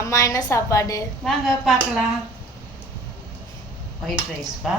அம்மா என்ன சாப்பாடு? வாங்க பார்க்கலாம். ஒயிட் ரைஸ்ப்பா.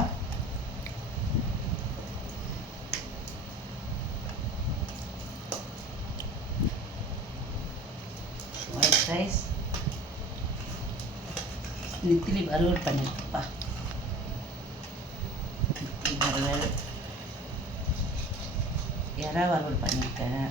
ஒயிட் ரைஸ், நெத்திலி வறுவல் பண்ணியிருக்குப்பா. நெத்திலி வறுவல், எறா வறுவல் பண்ணியிருக்கேன்,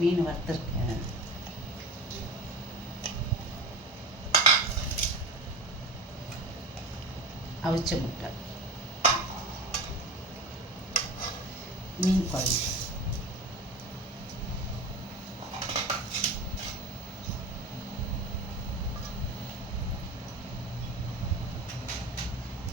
மீன் வறுத்துருக்கேன், அவிச்ச முட்டை, மீன் குழம்பு.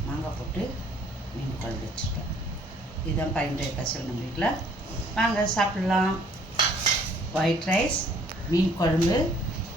மாங்காய் போட்டு மீன் குழம்பு வச்சுருக்கேன். இதுதான் பையனுடைய ஸ்பெஷல் நம்ம வீட்டில். வாங்க சாப்பிட்லாம். ஒயிட் ரைஸ், மீன் குழம்பு,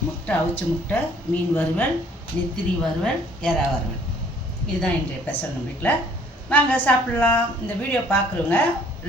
முட்டை, அவிச்ச முட்டை, மீன் வறுவல், நெத்திலி வறுவல், எறா வறுவல். இதுதான் இன்றைய ஸ்பெஷல் நம்ம வீட்டில். வாங்க சாப்பிட்லாம். இந்த வீடியோ பார்க்குறவங்க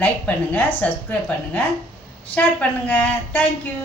லைக் பண்ணுங்கள், சப்ஸ்கிரைப் பண்ணுங்கள், ஷேர் பண்ணுங்கள். தேங்க்யூ.